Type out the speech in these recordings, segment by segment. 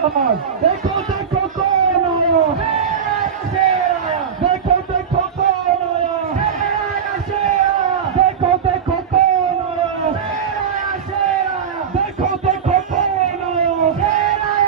देखो देखो कौन आया, देखो देखो कौन आया, देखो देखो कौन आया, देखो देखो कौन आया,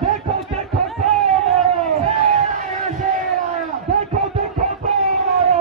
देखो देखो कौन आया, देखो देखो कौन आया।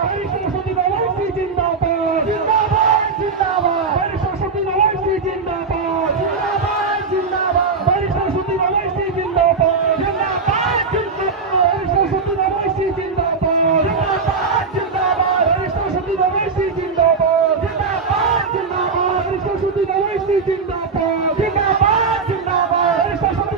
हरी सरस्वती नवासी जिंदाबाद, जिंदाबाद जिंदाबाद। हरी सरस्वती नवासी जिंदाबाद, जिंदाबाद जिंदाबाद। हरी सरस्वती नवासी जिंदाबाद, जिंदाबाद जिंदाबाद। हरी सरस्वती नवासी जिंदाबाद, जिंदाबाद जिंदाबाद। हरी सरस्वती नवासी जिंदाबाद, जिंदाबाद जिंदाबाद। हरी सरस्वती नवासी जिंदाबाद, जिंदाबाद जिंदाबाद। हरी सरस्वती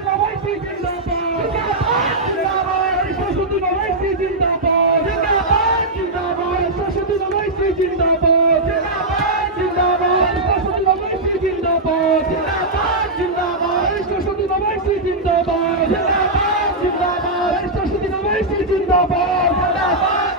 नवासी जिंदाबाद, जिंदाबाद जिंदाबाद। हरी सरस्वती नवासी जिंदाबाद, जिंदाबाद जिंदाबाद। हरी सरस्वती नवासी जिंदाबाद, जिंदाबाद जिंदाबाद। हरी सरस्वती नवासी जिंदाबाद, जिंदाबाद जिंदाबाद। हरी सरस्वती नवासी जिंदाबाद, जिंदाबाद जिंदाबाद। हरी सरस्वती नवासी जिंदाबाद, जिंदाबाद।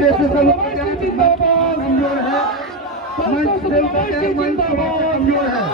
मंच से जिंदाबाद कमजोर है, मंच से कमजोर है,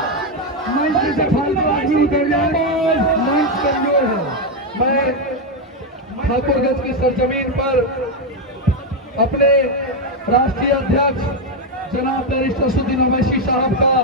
मंच से फालतू आदमी उतर जाए, मंच कमजोर है। मैं ठाकुरगंज की सरजमीन पर अपने राष्ट्रीय अध्यक्ष जनाब बैरिस्टर सुदीन अवैसी साहब का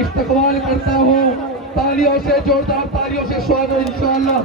इस्तकबाल करता हूँ। तालियों से, जोरदार तालियों से स्वागत इंशाअल्लाह।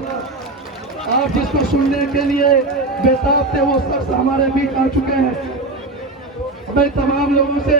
आप जिसको सुनने के लिए बेताब थे वो शख्स हमारे बीच आ चुके हैं। मैं तमाम लोगों से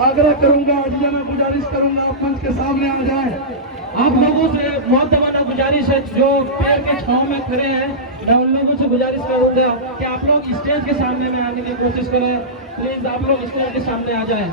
आग्रह करूंगा, अर्जना गुजारिश करूंगा, आप मंच के सामने आ जाएं। आप लोगों से मुअद्दबाना गुजारिश है जो पेड़ के छांव में खड़े हैं, मैं उन लोगों से गुजारिश करूंगा कि आप लोग स्टेज के सामने में आने की कोशिश करें। प्लीज आप लोग स्टेज के सामने आ जाएं।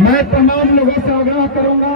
मैं तमाम लोगों से आग्रह करूंगा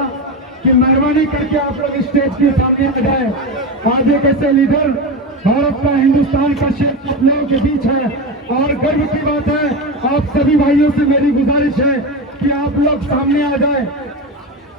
कि मेहरबानी करके आप लोग स्टेज के सामने आ जाए। आज एक ऐसे लीडर भारत का, हिंदुस्तान का शेर आप लोगों के बीच है और गर्व की बात है। आप सभी भाइयों से मेरी गुजारिश है कि आप लोग सामने आ जाए,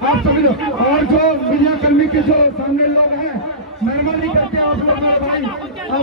आप सभी लोग। और जो मीडिया कर्मी के जो सामने लोग हैं, मेहरबानी करके आप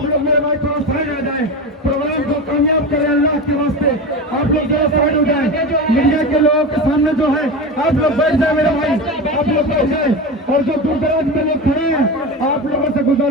लोग मेरे भाई थोड़ा साइड आ जाए। प्रोग्राम को कामयाब करें अल्लाह के वास्ते। आप लोग जरा साइड हो जाए। मीडिया के लोगों के सामने जो है आप लोग बैठ जाए मेरे भाई, आप लोग बैठ जाए। और जो दूर दराज में लोग खड़े हैं आप लोग